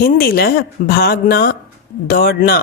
ஹிந்தியில் பாக்னா தோட்னா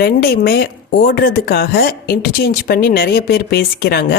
ரெண்டையுமே ஓடுறதுக்காக இன்டர்சேஞ்ச் பண்ணி நிறைய பேர் பேசிக்கிறாங்க.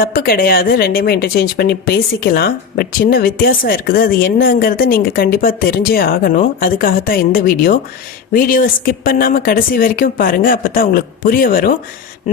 தப்பு கிடையாது, ரெண்டையுமே இன்டர்சேஞ்ச் பண்ணி பேசிக்கலாம். பட் சின்ன வித்தியாசம் இருக்குது. அது என்னங்கிறது நீங்கள் கண்டிப்பாக தெரிஞ்சே ஆகணும். அதுக்காகத்தான் இந்த வீடியோவை ஸ்கிப் பண்ணாமல் கடைசி வரைக்கும் பாருங்கள். அப்போ தான் உங்களுக்கு புரிய வரும்.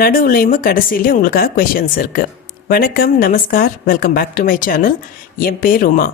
நடுவுலையுமே கடைசியிலையும் உங்களுக்காக கொஷின்ஸ் இருக்குது. வணக்கம், நமஸ்கார், welcome back to my channel. என் பேர் உமா.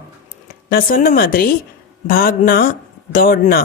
நான் சொன்ன மாதிரி பாக்னா தோட்னா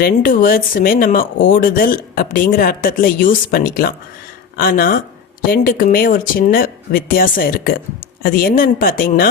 ரெண்டு வேர்ட்ஸுமே நம்ம ஓடுதல் அப்படிங்கிற அர்த்தத்தில் யூஸ் பண்ணிக்கலாம். ஆனால் ரெண்டுக்குமே ஒரு சின்ன வித்தியாசம் இருக்குது. அது என்னன்னு பார்த்தீங்கன்னா,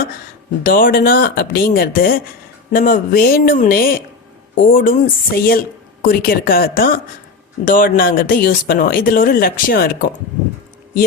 தோடனா அப்படிங்கிறது நம்ம வேணும்னே ஓடும் செயல் குறிக்கிறதுக்காகத்தான் தோடனாங்கிறத யூஸ் பண்ணுவோம். இதில் ஒரு லட்சியம் இருக்கும்,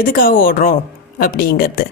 எதுக்காக ஓடுறோம் அப்படிங்கிறது.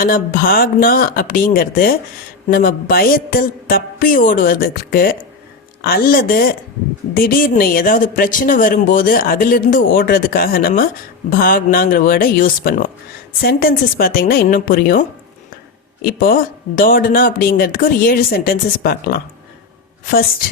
ஆனால் பாக்னா அப்படிங்கிறது நம்ம பயத்தில் தப்பி ஓடுவதற்கு அல்லது திடீர்னு ஏதாவது பிரச்சனை வரும்போது அதிலிருந்து ஓடுறதுக்காக நம்ம பாக்னாங்கிற வேர்டை யூஸ் பண்ணுவோம். சென்டென்சஸ் பார்த்திங்கன்னா இன்னும் புரியும். இப்போது தோடனா அப்படிங்கிறதுக்கு ஒரு 7 சென்டென்சஸ் பார்க்கலாம். ஃபர்ஸ்ட்,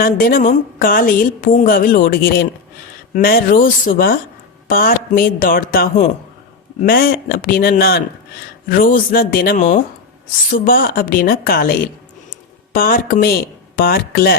நான் தினமும் காலையில் பூங்காவில் ஓடுகிறேன். மே ரோஸ் சுபா பார்க் மே தோடத்தா ஹூம். மே அப்படின்னா நான், ரோஸ்னா தினமும், சுபா அப்படின்னா காலையில், பார்க் மே பார்க்கில்,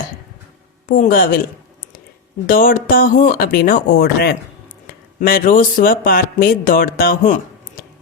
பூங்காவில், தோடத்தா ஹூம் அப்படின்னா ஓடுறேன். மே ரோஸ் சுபா பார்க் மே தோடத்தா ஹூம்.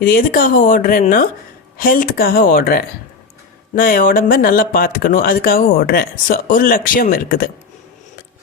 இது எதுக்காக ஓடுறேன்னா ஹெல்த்துக்காக ஓடுறேன். நான் என் உடம்பை நல்லா பார்த்துக்கணும், அதுக்காக ஓடுறேன். ஸோ ஒரு லட்சியம் இருக்குது.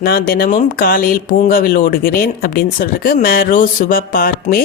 நான் தினமும் காலையில் பூங்காவில் ஓடுகிறேன் அப்படின்னு சொல்கிறதுக்கு மே ரோஸ் சுபா பார்க் மே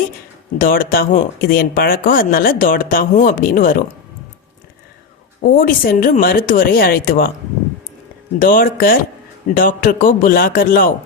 தோடத்தா ஹூம். இது என் பழக்கம், அதனால தோடத்தா ஹூம் அப்படின்னு வரும். ஓடி சென்று மருத்துவரை அழைத்து வா. தோட்கர் டாக்டர் கோ புலாக்கர் லாவ்.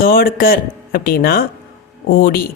தோட்கர் அப்படின்னா ஓடி,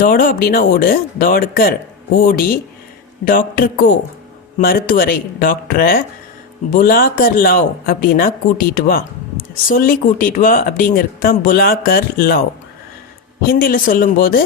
தோடோ அப்படின்னா ஓடு, தோட்கர் ஓடி, டாக்டர் கோ மருத்துவரை டாக்டரை, புலாக்கர் லாவ் அப்படின்னா கூட்டிகிட்டு வா, சொல்லி கூட்டிகிட்டு வா அப்படிங்கிறது தான் புலாக்கர் லாவ். ஹிந்தியில் சொல்லும்போது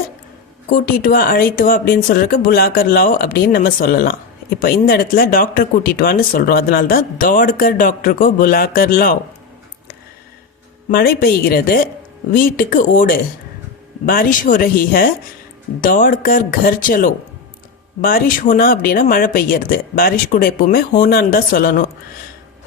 கூட்டிகிட்டு வா, அழைத்து வா அப்படின்னு சொல்கிறதுக்கு புலாக்கர் லாவ் அப்படின்னு நம்ம சொல்லலாம். இப்போ இந்த இடத்துல டாக்டர் கூட்டிகிட்டு வான்னு சொல்கிறோம், அதனால தான் தோட்கர் டாக்டருக்கோ புலாக்கர் லாவ். மழை பெய்கிறது, வீட்டுக்கு ஓடு. பாரிஷ் ஹோ ரஹி ஹை, தோட்கர் கர் சலோ. பாரிஷ் ஹோனா அப்படின்னா மழை பெய்யறது, பாரிஷ் கூட எப்பவுமே ஹோனான்னு தான் சொல்லணும்.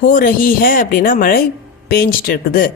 ஹோ ரஹி ஹை அப்படின்னா மழை பெஞ்சிட்டு இருக்குது.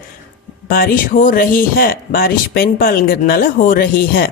बारिश हो रही है, बारिश பெண் பாலுங்கிறதுனால हो रही है.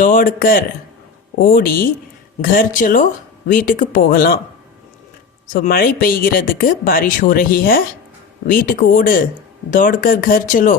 दौड़कर ஓடி, घर चलो வீட்டுக்கு போகலாம். ஸோ மழை பெய்கிறதுக்கு बारिश हो रही है, வீட்டுக்கு ஓடு, दौड़कर घर चलो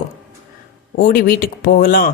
ஓடி வீட்டுக்கு போகலாம்.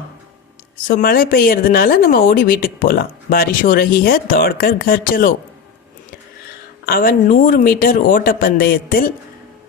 ஸோ மழை பெய்யறதுனால நம்ம ஓடி வீட்டுக்கு போகலாம். बारिश हो रही है, दौड़कर घर चलो. அவன் 100 மீட்டர் ஓட்டப்பந்தயத்தில்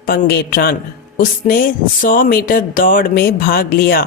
பங்கேற்றான். उसने 100 मीटर दौड़ में भाग लिया.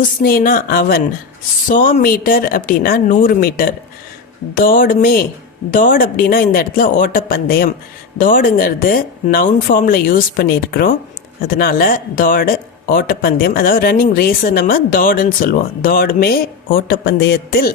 उसने ना அவன், 100 மீட்டர் அப்படின்னா 100 மீட்டர், தோட் மே, தோட் அப்படின்னா இந்த இடத்துல ஓட்டப்பந்தயம். தோடுங்கிறது நவுன் ஃபார்மில் யூஸ் பண்ணியிருக்கிறோம், அதனால் தோடு ஓட்டப்பந்தயம், அதாவது ரன்னிங் ரேஸை நம்ம தோடுன்னு சொல்லுவோம். தோட் மே ஓட்டப்பந்தயத்தில்,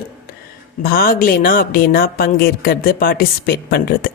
பாக் லேனா அப்படின்னா பங்கேற்கிறது, பார்ட்டிசிபேட் பண்ணுறது.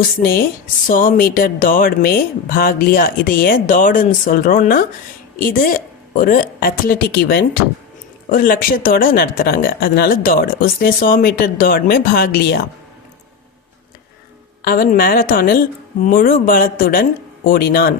उसने 100 மீட்டர் दौड़ में भाग लिया. இதை ஏன் தோடுன்னு சொல்கிறோன்னா, இது ஒரு அத்லெட்டிக் ஈவெண்ட், ஒரு லட்சியத்தோடு நடத்துகிறாங்க, அதனால தோடு. उसने 100 மீட்டர் दौड़ में भाग लिया. அவன் மேரத்தானில் முழு பலத்துடன் ஓடினான்.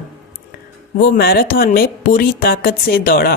वो मैराथन में पूरी ताकत से दौड़ा.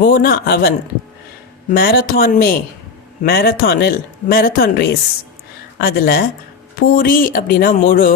वो ना அவன், मैराथन में, मैराथனில், मैराथन ரேஸ், அதில் பூரி அப்படின்னா முழு,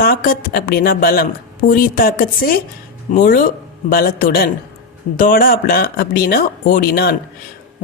தாக்கத் அப்படின்னா பலம், பூரி தாக்கத் சே முழு பலத்துடன், தோடா அப்படின்னா ஓடினான்.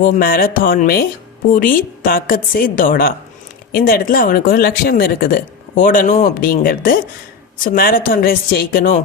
ஓ மேரத்தான் மே பூரி தாக்கத் சே தோடா. இந்த இடத்துல அவனுக்கு ஒரு லட்சியம் இருக்குது, ஓடணும் அப்படிங்கிறது. ஸோ மேரத்தான் ரேஸ் ஜெயிக்கணும்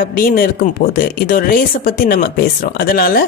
அப்படின்னு இருக்கும்போது இது ஒரு ரேஸை பற்றி நம்ம பேசுகிறோம், அதனால்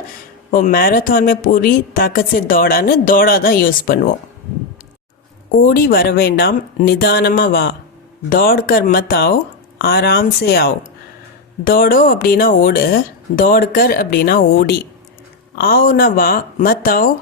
ஓ மேரத்தான் மே பூரி தாக்கத் சே தோடான்னு தோடா தான் யூஸ் பண்ணுவோம். ஓடி வர வேண்டாம், நிதானமாக வா. தோட்கர் மத் ஆவ், ஆராம் சே ஆவ். தோடோ அப்படின்னா ஓடு, தோட்கர் அப்படின்னா ஓடி, ஆவ்னா வா, மத் ஆவ்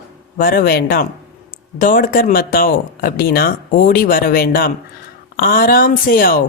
வர வேண்டாம். தோட்கர் மத் ஆவ் அப்படின்னா ஓடி வர வேண்டாம். ஆராம் சே ஆவ்,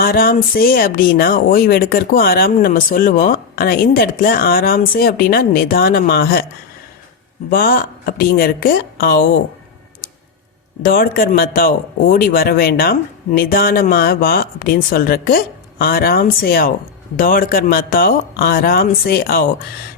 ஆராம் சே அப்படின்னா ஓய்வு எடுக்கிறதுக்கும் ஆராம்னு நம்ம சொல்லுவோம். ஆனால் இந்த இடத்துல ஆராம் சே அப்படின்னா நிதானமாக. வா அப்படிங்கிறதுக்கு ஆவோ. தோட்கர் மத்தாவோ ஓடி வர வேண்டாம், நிதானமாக வா அப்படின்னு சொல்கிறதுக்கு ஆராம் சே ஆவோ. தோட்கர் மத்தாவோ ஆராம் சே ஆவோ.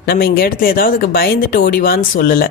நம்ம இங்கே இடத்துல ஏதாவது பயந்துட்டு ஓடிவான்னு சொல்லலை,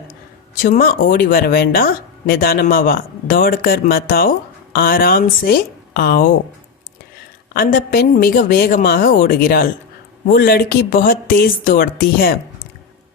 சும்மா ஓடி வர வேண்டாம், நிதானமாக வா. தோட்கர் மத்தாவோ ஆராம் சே ஆவோ. அந்த பெண் மிக வேகமாக ஓடுகிறாள். वो लड़की बहुत तेज़ दौड़ती है.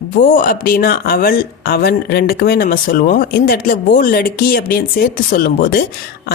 वो அப்படின்னா அவள் அவன் ரெண்டுக்குமே நம்ம சொல்லுவோம். இந்த இடத்துல वो लड़की அப்படின்னு சேர்த்து சொல்லும்போது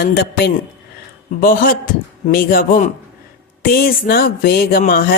அந்த பெண், बहुत மிகவும், தேஸ்னா வேகமாக,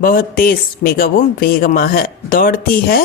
बहुत तेज़ மிகவும் வேகமாக, दौड़ती है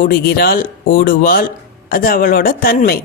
ஓடுகிறாள் ஓடுவாள், அது அவளோட தன்மை.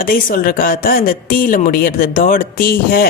அதை சொல்கிறக்காகத்தான் இந்த தீயில் முடிகிறது. दौड़ती है.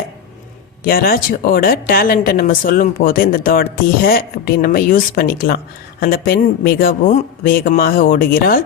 யாராச்சோட டேலண்ட்டை நம்ம சொல்லும் போது இந்த दौड़ती है அப்படின்னு நம்ம யூஸ் பண்ணிக்கலாம். அந்த பெண் மிகவும் வேகமாக ஓடுகிறாள்.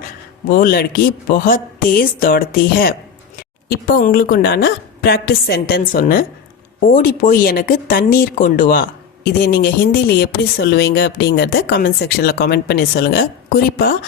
वो लड़की बहुत तेज़ दौड़ती है. இப்போ உங்களுக்கு உண்டான ப்ராக்டிஸ் சென்டென்ஸ் ஒன்று. ஓடி போய் எனக்கு தண்ணீர் கொண்டு வா. இதை நீங்கள் ஹிந்தியில் எப்படி சொல்லுவீங்க அப்படிங்கிறத கமெண்ட் செக்ஷனில் கமெண்ட் பண்ணி சொல்லுங்கள். குறிப்பாக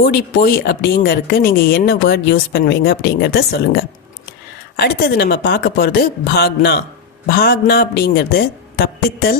ஓடி போய் அப்படிங்கிறதுக்கு நீங்கள் என்ன வேர்ட் யூஸ் பண்ணுவீங்க அப்படிங்கிறத சொல்லுங்கள். அடுத்தது நம்ம பார்க்க போகிறது பாக்னா. பாக்னா அப்படிங்கிறது தப்பித்தல்,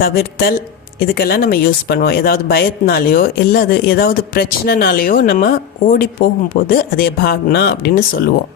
தவிர்த்தல், இதுக்கெல்லாம் நம்ம யூஸ் பண்ணுவோம். ஏதாவது பயத்தினாலேயோ இல்லை அது ஏதாவது பிரச்சனைனாலேயோ நம்ம ஓடி போகும்போது அதே பாக்னா அப்படின்னு சொல்லுவோம்.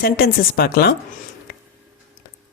சென்டென்சஸ் பார்க்கலாம்.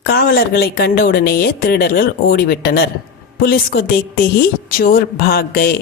காவலர்களை கண்டவுடனேயே திருடர்கள் ஓடிவிட்டனர். புலிஸ்கோ தேக்தே he Chor Bagh Gaye.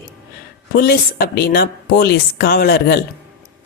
Police அப்படின்னா போலீஸ், காவலர்கள்.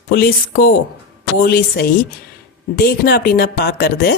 புலிஸ்கோ போலீஸை, தேக்னா அப்படின்னா பார்க்கறது,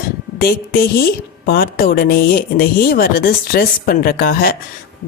தேக்தே ஹி பார்த்த உடனேயே. இந்த ஹீ வர்றது ஸ்ட்ரெஸ் பண்ணுறக்காக.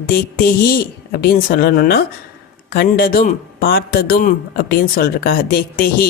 தேக்தே ஹி அப்படின்னு சொல்லணும்னா கண்டதும் பார்த்ததும் அப்படின்னு சொல்கிறக்காக தேக்தே ஹி.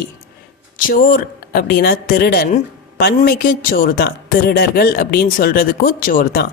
சோர் அப்படின்னா திருடன், பன்மைக்கும் சோர் தான், திருடர்கள் அப்படின்னு சொல்கிறதுக்கும் சோர் தான்.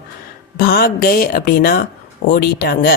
பாக் கயே அப்படின்னா ஓடிட்டாங்க.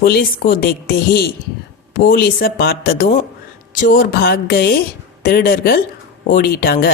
புலிஸ்கோ தேக்தே ஹி போலீஸை பார்த்ததும், சோர் பாக் கயே திருடர்கள் ஓடிட்டாங்க.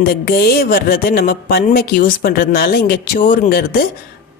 இந்த கயே வர்றது நம்ம பன்மைக்கு யூஸ் பண்ணுறதுனால இங்கே சோருங்கிறது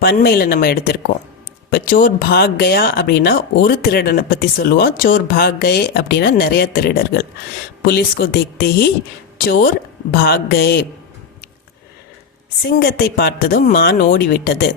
பன்மையில் நம்ம எடுத்திருக்கோம். இப்போ சோர் பாக் கயா அப்படின்னா ஒரு திருடனை பற்றி சொல்லுவோம். சோர் பாக் கயே அப்படின்னா நிறைய திருடர்கள். புலிஸ்கோ தேக்தே ஹி சோர் பாக் கயே. சிங்கத்தை பார்த்ததும் மான் ஓடிவிட்டது.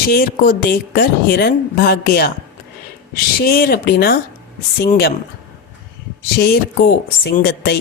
ஷேர்கோ தேக்கர் ஹிரன் பாக் கயா. ஷேர் அப்படின்னா சிங்கம். ஷேர்கோ சிங்கத்தை,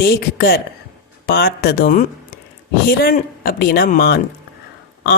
தேக்கர் பார்த்ததும், ஹிரண் அப்படின்னா மான்.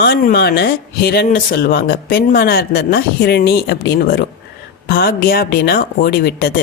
ஆண் மானை ஹிரன்னு சொல்லுவாங்க, பெண் மானாக இருந்ததுன்னா ஹிரணி அப்படின்னு வரும். பாக்யா அப்படின்னா ஓடிவிட்டது.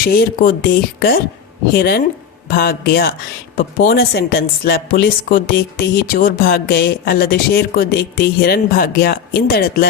ஷேர்கோ தேக்கர் ஹிரண் பாக்யா. இப்போ போன சென்டென்ஸில் புலிஸ்கோ தேக்தே ஹி சோர் பாக் கயே அல்லது ஷேர்கோ தேக்தே ஹிரண் பாக்யா, இந்த இடத்துல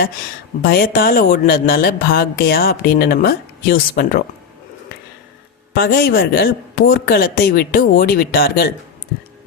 பயத்தால் ஓடினதுனால பாக்யா அப்படின்னு நம்ம யூஸ் பண்ணுறோம். பகைவர்கள் போர்க்களத்தை விட்டு ஓடிவிட்டார்கள்.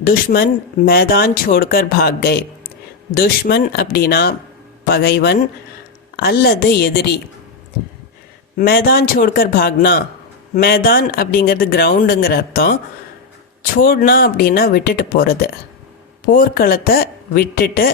துஷ்மன் மேதான் சோட்கர் பாக் கயே. துஷ்மன் அப்படின்னா பகைவன் அல்லது எதிரி. மேதான் சோட்கர் பாக்னா, மேதான் அப்படிங்கிறது கிரவுண்டுங்கிற அர்த்தம். சோட்னா அப்படின்னா விட்டுட்டு போகிறது. போர்க்களத்தை விட்டுட்டு,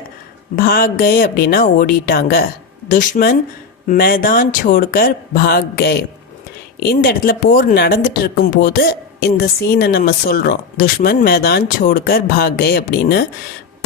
பாக் கயே அப்படின்னா ஓடிட்டாங்க. துஷ்மன் மேதான் சோட்கர் பாக் கயே. இந்த இடத்துல போர் நடந்துட்டு இருக்கும்போது இந்த சீனை நம்ம சொல்கிறோம், துஷ்மன் மேதான் சோட்கர் பாக் கயே அப்படின்னு.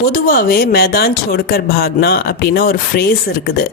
பொதுவாகவே மேதான் சோட்கர் பாக்னா அப்படின்னா ஒரு ஃப்ரேஸ் இருக்குது.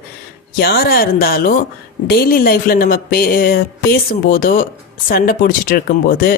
யாராக இருந்தாலும் டெய்லி லைஃப்பில் நம்ம பேசும்போதோ சண்டை பிடிச்சிட்டு இருக்கும்போது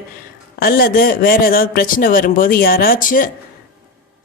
அல்லது வேறு ஏதாவது பிரச்சனை வரும்போது யாராச்சும்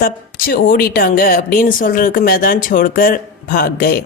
தப்பிச்சு ஓடிட்டாங்க அப்படின்னு சொல்கிறதுக்கு மேதான் சோட்கர் பாக் கயே.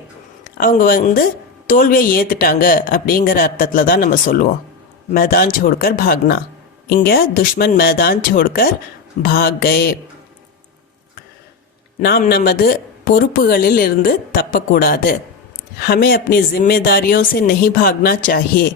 அவங்க தோல்வியை ஏற்றுட்டாங்க அப்படிங்கிற அர்த்தத்தில் தான் நம்ம சொல்லுவோம் மேதான் சோட்கர் பாக்னா. இங்கே துஷ்மன் மேதான் சோட்கர் பாக் கயே. நாம் நமது பொறுப்புகளில் இருந்து தப்பக்கூடாது. हमें अपनी जिम्मेदारियों से नहीं भागना चाहिए.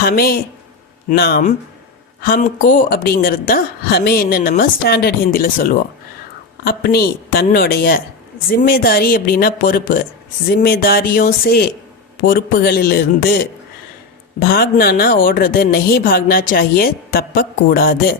हमें நாம், हमको அப்படிங்கிறது தான் ஹமேன்னு நம்ம ஸ்டாண்டர்ட் ஹிந்தியில் சொல்லுவோம். அப்படி தன்னுடைய, ஜிம்மேதாரி அப்படின்னா பொறுப்பு, ஜிம்மேதாரியும் சே பொறுப்புகளிலிருந்து, भागना ஓடுறது, नहीं भागना चाहिए தப்பக்கூடாது.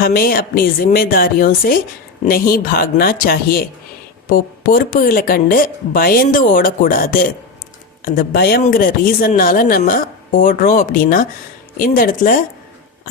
हमें अपनी जिम्मेदारियों से नहीं भागना चाहिए. பொறுப்புகளை கண்டு பயந்து ஓடக்கூடாது. அந்த பயம்ங்கிற ரீசன்னால் நம்ம ஓடுறோம் அப்படின்னா இந்த இடத்துல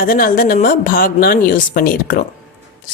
அதனால தான் நம்ம பாக்னான்னு யூஸ் பண்ணியிருக்கிறோம்.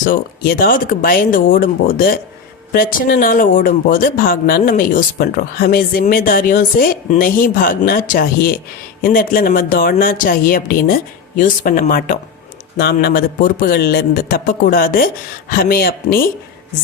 ஸோ ஏதாவதுக்கு பயந்து ஓடும்போது, பிரச்சனைனால ஓடும்போது பாக்னான்னு நம்ம யூஸ் பண்ணுறோம். ஹமே ஜிம்मेदारियों से नहीं भागना चाहिए. இந்த இடத்துல நம்ம दौड़ना चाहिए அப்படின்னு யூஸ் பண்ண மாட்டோம். நாம் நமது பொறுப்புகளிலிருந்து தப்பக்கூடாது. हमें अपनी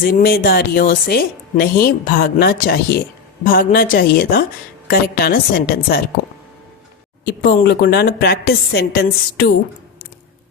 जिम्मेदारियों से नहीं भागना चाहिए. भागना चाहिए தான் கரெக்டான சென்டென்ஸாக இருக்கும். இப்போ உங்களுக்கு உண்டான ப்ராக்டிஸ் சென்டென்ஸ் 2.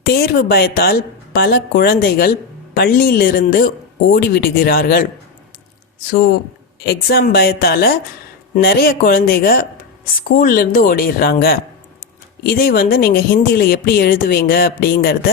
தேர்வு பயத்தால் பல குழந்தைகள் பள்ளியிலிருந்து ஓடிவிடுகிறார்கள். ஸோ எக்ஸாம் பயத்தால் நிறைய குழந்தைங்க ஸ்கூல்லேருந்து ஓடிடுறாங்க. இதை நீங்கள் ஹிந்தியில் எப்படி எழுதுவீங்க அப்படிங்கிறத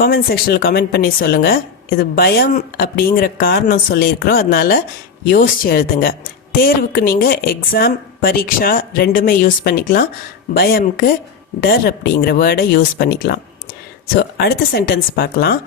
காமெண்ட் செக்ஷனில் கமெண்ட் பண்ணி சொல்லுங்கள். இது பயம் அப்படிங்கிற காரணம் சொல்லியிருக்கிறோம், அதனால் யோசித்து எழுதுங்க. தேர்வுக்கு நீங்கள் எக்ஸாம், பரீட்சா ரெண்டுமே யூஸ் பண்ணிக்கலாம். பயம்க்கு டர் அப்படிங்கிற வேர்டை யூஸ் பண்ணிக்கலாம். ஸோ அடுத்த சென்டென்ஸ் பார்க்கலாம்.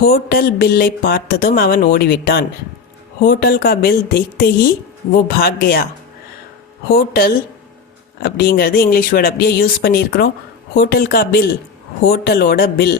ஹோட்டல் பில்லை பார்த்ததும் அவன் ஓடிவிட்டான். ஹோட்டல் கா பில் தேக்தே ஹி वो भाग गया. ஹோட்டல் அப்படிங்கிறது இங்கிலீஷ் வேர்டு அப்படியே யூஸ் பண்ணியிருக்கிறோம். ஹோட்டல் கா பில், ஹோட்டலோட பில்.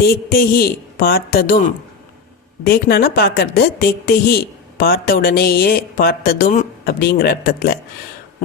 தேக்தே ஹி பார்த்ததும், தேக்னானா பார்க்கறது, தேக்தே ஹி பார்த்த உடனேயே, பார்த்ததும் அப்படிங்கிற அர்த்தத்தில்.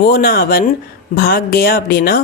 ஓனா அவன், பாக் கயா அப்படின்னா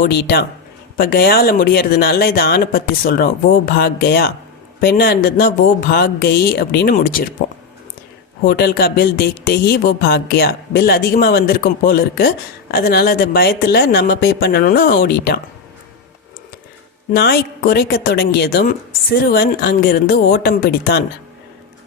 ஓடிட்டான். இப்போ கயாவில் முடியறதுனால இது ஆணை பற்றி சொல்கிறோம். ஓ பாக் கயா. பெண்ணாக இருந்ததுன்னா ஓ பாக் கை அப்படின்னு முடிச்சிருப்போம். ஹோட்டல் கா பில் தேக்தே ஹி ஓ பாக் கயா. பில் அதிகமாக வந்திருக்கும் போல் இருக்குது, அதனால் அதை பயத்தில் நம்ம பே பண்ணணும்னு ஓடிட்டான். நாய் குறைக்க தொடங்கியதும் சிறுவன் அங்கிருந்து ஓட்டம் பிடித்தான்.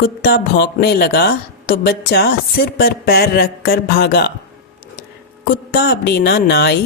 குத்தா भौंकने लगा तो बच्चा सिर पर पैर रखकर भागा. குத்தா அப்படின்னா நாய்,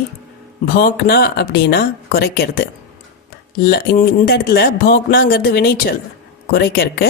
भौंकना அப்படின்னா குறைக்கிறது. இந்த இடத்துல भौंकनाங்கிறது வினைச்சொல், குறைக்கிறதுக்கு.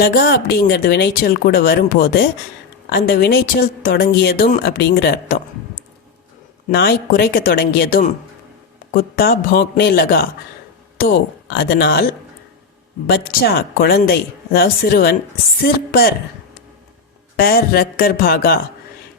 லகா அப்படிங்கிறது வினைச்சொல் கூட வரும்போது அந்த வினைச்சொல் தொடங்கியதும் அப்படிங்கிற அர்த்தம். நாய் குறைக்க தொடங்கியதும், குத்தா भौंकने लगा तो அதனால், பச்சா குழந்தை அதாவது சிறுவன், சிற்பர் பேர் ரக்கர் பாகா.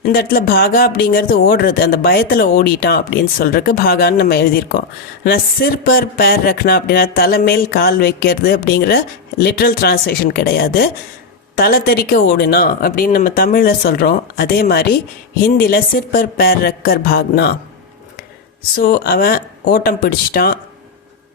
இந்த இடத்துல பாகா அப்படிங்கிறது ஓடுறது, அந்த பயத்தில் ஓடிட்டான் அப்படின்னு சொல்கிறதுக்கு பாகான்னு நம்ம எழுதியிருக்கோம். ஆனால் சிற்பர் பேர் ரக்னா அப்படின்னா தலைமேல் கால் வைக்கிறது அப்படிங்கிற லிட்ரல் டிரான்ஸ்லேஷன் கிடையாது. தலை தெறிக்க ஓடுனா அப்படின்னு நம்ம தமிழில் சொல்கிறோம். அதே மாதிரி ஹிந்தியில் சிற்பர் பேர் ரக்கர் பாக்னா. ஸோ அவன் ஓட்டம் பிடிச்சிட்டான்,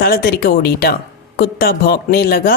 தலை தெறிக்க ஓடிட்டான். कुत्ता भौंकने लगा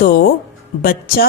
तो बच्चा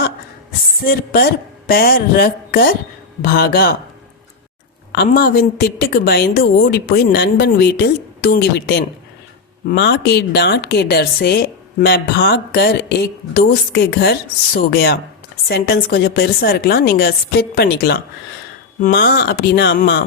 सिर पर पैर रख कर भागा. அம்மாவின் திட்டுக்கு பயந்து ஓடி போய் நண்பன் வீட்டில் தூங்கிவிட்டேன். माँ की डांट के डर से मैं भागकर एक दोस्त के घर सो गया. சென்டென்ஸ் கொஞ்சம் பெருசாக இருக்கலாம், நீங்கள் ஸ்ப்ளிட் பண்ணிக்கலாம். மா அப்படின்னா அம்மா,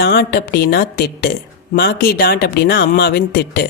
டாண்ட் அப்படின்னா திட்டு. மா கி டாண்ட் அப்படின்னா அம்மாவின் திட்டு.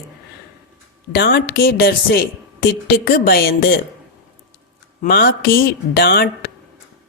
डांट के डर से திட்டுக்கு பயந்து. माँ की डांट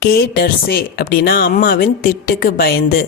के डर से அப்படின்னா அம்மாவின் திட்டுக்கு பயந்து.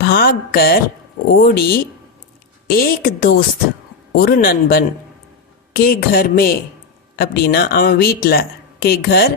भाग कर ஓடி, एक दोस्त ஒரு நண்பன், के घर में அப்படின்னா அவன் வீட்டில், के घर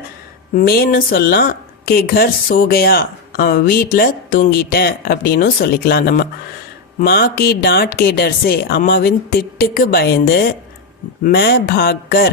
மேன்னு சொல்லலாம், के घर सो गया அவன் வீட்டில் தூங்கிட்டேன் அப்படின்னு சொல்லிக்கலாம் நம்ம. माँ की डांट के डर से அம்மாவின் திட்டுக்கு பயந்து. मैं भागकर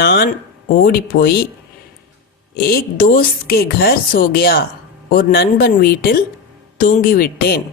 நான் ஓடி போய். एक दोस्त के घर सो गया ஒரு நண்பன் வீட்டில் தூங்கிவிட்டேன்.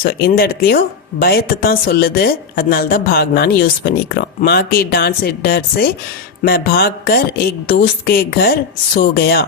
ஸோ இந்த இடத்துலையும் பயத்தை தான் சொல்லுது, அதனால தான் भागनाன்னு யூஸ் பண்ணிக்கிறோம். माँ की डांट से डर से मैं भागकर एक दोस्त के घर सो गया.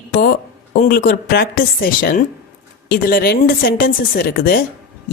இப்போது உங்களுக்கு ஒரு ப்ராக்டிஸ் செஷன். இதில் 2 சென்டென்சஸ் இருக்குது.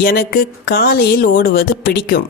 எனக்கு காலையில் ஓடுவது பிடிக்கும்.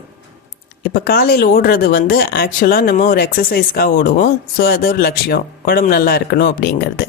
இப்போ காலையில் ஓடுறது ஆக்சுவலாக நம்ம ஒரு எக்ஸசைஸ்க்காக ஓடுவோம். ஸோ அது ஒரு லட்சியம், உடம்பு நல்லா இருக்கணும் அப்படிங்கிறது.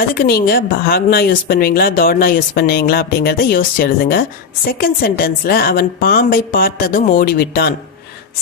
அதுக்கு நீங்கள் பாக்னா யூஸ் பண்ணுவீங்களா, தோட்னா யூஸ் பண்ணுவீங்களா அப்படிங்கிறத யோசிச்சு எழுதுங்க. செகண்ட் சென்டென்ஸில் அவன் பாம்பை பார்த்ததும் ஓடிவிட்டான்.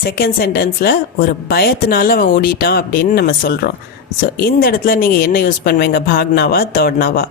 செகண்ட் சென்டென்ஸில் ஒரு பயத்தினால அவன் ஓடிட்டான் அப்படின்னு நம்ம சொல்கிறோம். ஸோ இந்த இடத்துல நீங்கள் என்ன யூஸ் பண்ணுவீங்க, பாக்னாவா தோட்னாவா?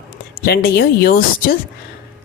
ரெண்டையும் யோசிச்சு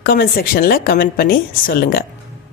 கமெண்ட் செக்ஷனில் கமெண்ட் பண்ணி சொல்லுங்கள்.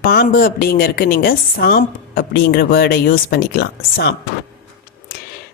பாம்பு அப்படிங்கிறதுக்கு நீங்கள் சாம்ப் அப்படிங்கிற வேர்டை யூஸ் பண்ணிக்கலாம், சாம்ப்.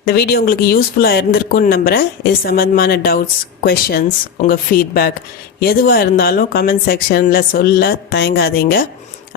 இந்த வீடியோ உங்களுக்கு யூஸ்ஃபுல்லாக இருந்திருக்கும்னு நம்புகிறேன். இது சம்மந்தமான டவுட்ஸ், கொஷன்ஸ், உங்கள் ஃபீட்பேக் எதுவாக இருந்தாலும் கமெண்ட் செக்ஷனில் சொல்ல தயங்காதீங்க.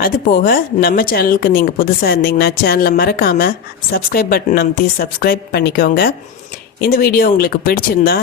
அது போக நம்ம சேனலுக்கு நீங்கள் புதுசாக இருந்தீங்கன்னா சேனலை மறக்காமல் சப்ஸ்கிரைப் பட்டன் அமைத்தி சப்ஸ்கிரைப் பண்ணிக்கோங்க. இந்த வீடியோ உங்களுக்கு பிடிச்சிருந்தா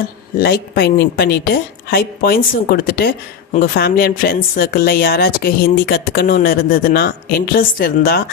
லைக் பண்ணிவிட்டு ஹை பாயிண்ட்ஸும் கொடுத்துட்டு உங்கள் ஃபேமிலி அண்ட் ஃப்ரெண்ட்ஸ் சர்க்கிளில் யாராச்சும் ஹிந்தி கற்றுக்கணுன்னு இருந்ததுன்னா, இன்ட்ரெஸ்ட் இருந்தால்,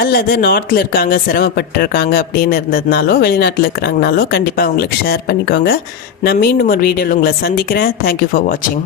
அல்லது நார்த்தில் இருக்காங்க சிரமப்பட்டுருக்காங்க அப்படின்னு இருந்ததுனாலோ, வெளிநாட்டில் இருக்கிறாங்கனாலோ கண்டிப்பாக உங்களுக்கு ஷேர் பண்ணிக்கோங்க. நான் மீண்டும் ஒரு வீடியோவில் உங்களை சந்திக்கிறேன். தேங்க்யூ ஃபார் வாட்சிங்.